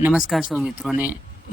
નમસ્કાર સૌ મિત્રોને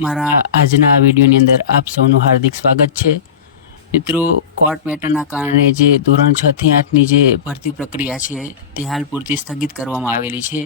મારા આજના આ વિડીયોની અંદર આપ સૌનું હાર્દિક સ્વાગત છે। મિત્રો, કોર્ટ મેટરના કારણે જે ધોરણ 6 થી 8ની જે ભરતી પ્રક્રિયા છે તે હાલ પૂરતી સ્થગિત કરવામાં આવેલી છે।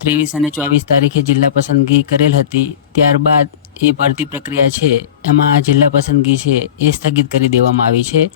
23 અને 24 તારીખે જિલ્લા પસંદગી કરેલ હતી, ત્યારબાદ એ ભરતી પ્રક્રિયા છે એમાં જિલ્લા પસંદગી છે એ સ્થગિત કરી દેવામાં આવી છે।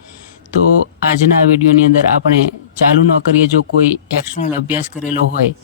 તો આજના આ વિડીયોની અંદર આપણે ચાલુ નોકરીએ જો કોઈ એક્સટર્નલ અભ્યાસ કરેલો હોય,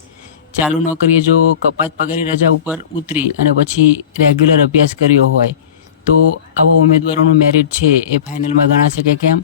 ચાલુ નોકરીએ જો કપાત પગારી રજા ઉપર ઉતરી અને પછી રેગ્યુલર અભ્યાસ કર્યો હોય તો આવા ઉમેદવારોનું મેરિટ છે એ ફાઇનલમાં ગણાશે કે કેમ,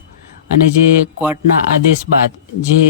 અને જે કોર્ટના આદેશ બાદ જે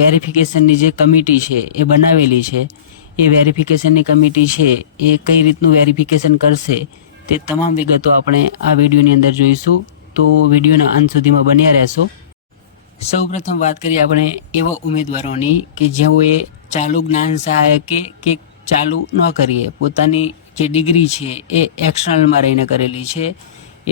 વેરિફિકેશનની જે કમિટી છે એ બનાવેલી છે, એ વેરિફિકેશનની કમિટી છે એ કઈ રીતનું વેરિફિકેશન કરશે તે તમામ વિગતો આપણે આ વિડીયોની અંદર જોઈશું। તો વિડીયોના અંત સુધીમાં બન્યા રહેશો। સૌપ્રથમ વાત કરીએ આપણે એવા ઉમેદવારોની કે જેઓએ ચાલુ જ્ઞાન સહાયકે કે ચાલુ ન કરીએ પોતાની જે ડિગ્રી છે એ એક્સટર્નલમાં રહીને કરેલી છે।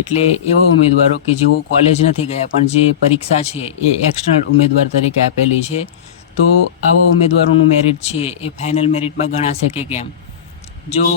એટલે એવા ઉમેદવારો કે જેઓ કોલેજ નથી ગયા પણ જે પરીક્ષા છે એ એક્સટર્નલ ઉમેદવાર તરીકે આપેલી છે, તો આવા ઉમેદવારોનું મેરિટ છે એ ફાઇનલ મેરિટમાં ગણાશે કે કેમ। જો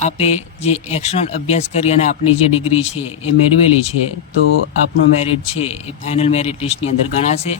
આપે જે એક્સટર્નલ અભ્યાસ કરી અને આપની જે ડિગ્રી છે એ મેળવેલી છે તો આપનો મેરિટ છે એ ફાઇનલ મેરિટ લિસ્ટની અંદર ગણાશે।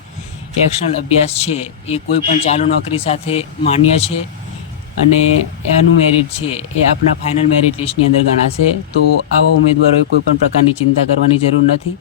એક્સટર્નલ અભ્યાસ છે એ કોઈ પણ ચાલુ નોકરી સાથે માન્ય છે અને એનું મેરિટ છે એ આપના ફાઇનલ મેરિટ લિસ્ટની અંદર ગણાશે। તો આવા ઉમેદવારોએ કોઈ પણ પ્રકારની ચિંતા કરવાની જરૂર નથી।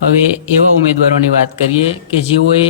હવે એવા ઉમેદવારોની વાત કરીએ કે જેઓએ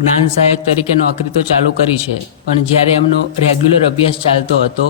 જ્ઞાન સહાયક તરીકે નોકરી તો ચાલુ કરી છે પણ જ્યારે એમનો રેગ્યુલર અભ્યાસ ચાલતો હતો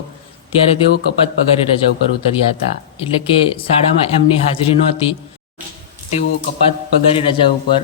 ત્યારે તેઓ કપાત પગારે રજા ઉપર ઉતર્યા હતા, એટલે કે શાળામાં એમની હાજરી નહોતી, તેઓ કપાત પગારી રજા ઉપર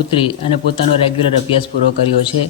ઉતરી અને પોતાનો રેગ્યુલર અભ્યાસ પૂરો કર્યો છે।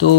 તો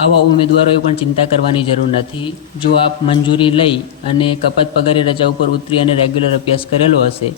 આવા ઉમેદવારોએ પણ ચિંતા કરવાની જરૂર નથી। જો આપ મંજૂરી લઈ અને કપાત પગારી રજા ઉપર ઉતરી અને રેગ્યુલર અભ્યાસ કરેલો હશે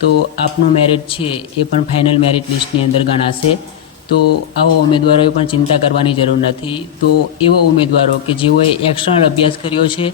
તો આપનું મેરિટ છે એ પણ ફાઇનલ મેરિટ લિસ્ટની અંદર ગણાશે। તો આવા ઉમેદવારોએ પણ ચિંતા કરવાની જરૂર નથી। તો એવા ઉમેદવારો કે જેઓએ એક્સટર્નલ અભ્યાસ કર્યો છે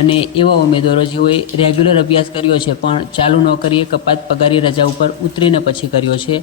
અને એવા ઉમેદવારો જેઓએ રેગ્યુલર અભ્યાસ કર્યો છે પણ ચાલુ નોકરીએ કપાત પગારી રજા ઉપર ઉતરીને પછી કર્યો છે,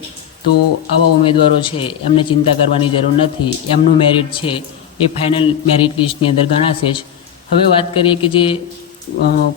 તો આવા ઉમેદવારો છે એમને ચિંતા કરવાની જરૂર નથી। એમનું મેરિટ છે એ ફાઇનલ મેરિટ લિસ્ટની અંદર ગણાશે જ। હવે વાત કરીએ કે જે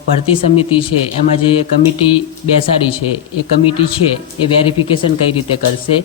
ભરતી સમિતિ છે એમાં જે કમિટી બેસાડી છે એ કમિટી છે એ વેરિફિકેશન કઈ રીતે કરશે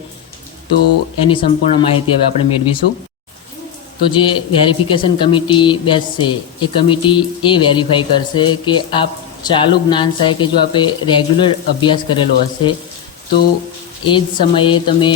તો એની સંપૂર્ણ માહિતી હવે આપણે મેળવીશું। તો જે વેરિફિકેશન કમિટી બેસશે એ કમિટી એ વેરીફાઈ કરશે કે આપ ચાલુ જ્ઞાન સહાયકે જો આપે રેગ્યુલર અભ્યાસ કરેલો હશે તો એ જ સમયે તમે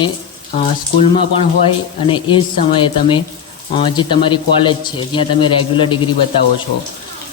સ્કૂલમાં પણ હોય અને એ જ સમયે તમે જે તમારી કોલેજ છે જ્યાં તમે રેગ્યુલર ડિગ્રી બતાવો છો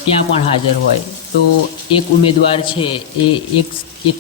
ત્યાં પણ હાજર હોય। તો એક ઉમેદવાર છે એ એક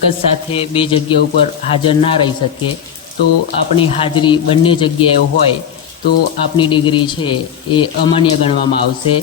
જ સાથે બે જગ્યા ઉપર હાજર ના રહી શકે, તો આપણી હાજરી બંને જગ્યાએ હોય તો આપની ડિગ્રી છે એ અમાન્ય ગણવામાં આવશે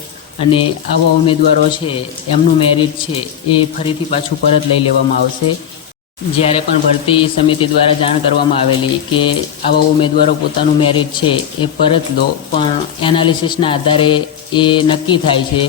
અને આવા ઉમેદવારો છે એમનું મેરિટ છે એ ફરીથી પાછું પરત લઈ લેવામાં આવશે। જ્યારે પણ ભરતી સમિતિ દ્વારા જાણ કરવામાં આવેલી કે આવા ઉમેદવારો પોતાનું મેરિટ છે એ પરત લો, પણ એનાલિસિસના આધારે એ નક્કી થાય છે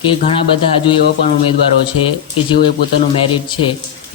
કે ઘણા બધા હજુ એવા પણ ઉમેદવારો છે કે જેઓએ પોતાનું મેરિટ છે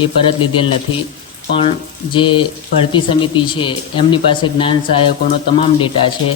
એ પરત લીધેલ નથી, પણ જે ભરતી સમિતિ છે એમની પાસે જ્ઞાન સહાયકોનો તમામ ડેટા છે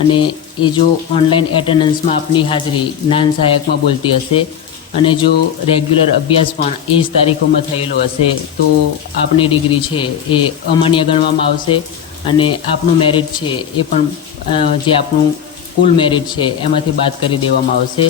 અને એ જો ઓનલાઈન એટેન્ડન્સમાં આપની હાજરી જ્ઞાન સહાયકમાં બોલતી હશે અને જો રેગ્યુલર અભ્યાસ પણ એ જ તારીખોમાં થયેલો હશે તો આપની ડિગ્રી છે એ અમાન્ય ગણવામાં આવશે અને આપનું મેરિટ છે એ પણ જે આપણું કુલ મેરિટ છે એમાંથી બાદ કરી દેવામાં આવશે।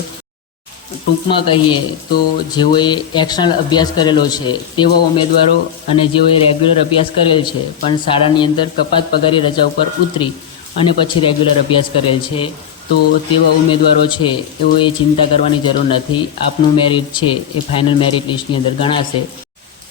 ટૂંકમાં કહીએ તો જેઓએ એક્સટર્નલ અભ્યાસ કરેલો છે તેવા ઉમેદવારો અને જેઓએ રેગ્યુલર અભ્યાસ કરેલ છે પણ શાળાની અંદર કપાત પગારી રજા ઉપર ઉતરી અને પછી રેગ્યુલર અભ્યાસ કરેલ છે તો તેવા ઉમેદવારો છે એઓએ ચિંતા કરવાની જરૂર નથી। આપનું મેરિટ છે એ ફાઇનલ મેરિટ લિસ્ટની અંદર ગણાશે।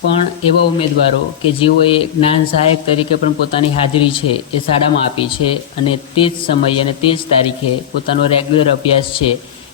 પણ એવા ઉમેદવારો કે જેઓએ જ્ઞાન સહાયક તરીકે પણ પોતાની હાજરી છે એ શાળામાં આપી છે અને તે જ સમયે અને તે જ તારીખે પોતાનો રેગ્યુલર અભ્યાસ છે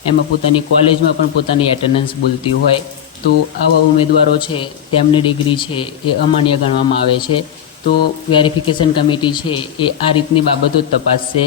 એમાં પોતાની કોલેજમાં પણ પોતાની એટેન્ડન્સ બોલતી હોય તો આવા ઉમેદવારો છે તેમની ડિગ્રી છે એ અમાન્ય ગણવામાં આવે છે। તો વેરિફિકેશન કમિટી છે એ આ રીતની બાબતો જ તપાસશે।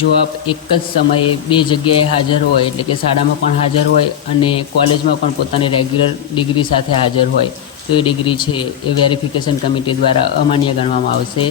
જો આપ એક જ સમયે બે જગ્યાએ હાજર હોય, એટલે કે શાળામાં પણ હાજર હોય અને કોલેજમાં પણ પોતાની રેગ્યુલર ડિગ્રી સાથે હાજર હોય તો એ ડિગ્રી છે એ વેરિફિકેશન કમિટી દ્વારા અમાન્ય ગણવામાં આવશે।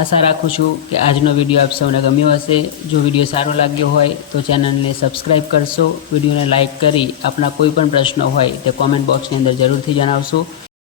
આશા રાખું છું કે આજનો વિડીયો આપ સૌને ગમ્યો હશે. જો વિડીયો સારો લાગ્યો હોય તો ચેનલને સબસ્ક્રાઈબ કરશો. વિડીયોને લાઇક કરી આપના કોઈ પણ પ્રશ્નો હોય તે કોમેન્ટ બોક્સની અંદર જરૂરથી જણાવશો.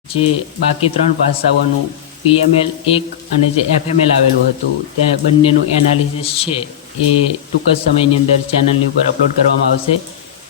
જે બાકી 3 પાસાઓનું PML 1 અને જે FML આવેલું હતું તે બંનેનું એનાલિસિસ છે એ ટૂંક જ સમયની અંદર ચેનલની ઉપર અપલોડ કરવામાં આવશે.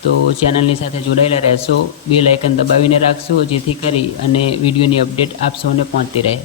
તો ચેનલની સાથે જોડાયેલા રહેશો. બેલ આઇકન દબાવીને રાખશો જેથી કરી અને વિડીયોની અપડેટ આપ સૌને પહોંચતી રહે.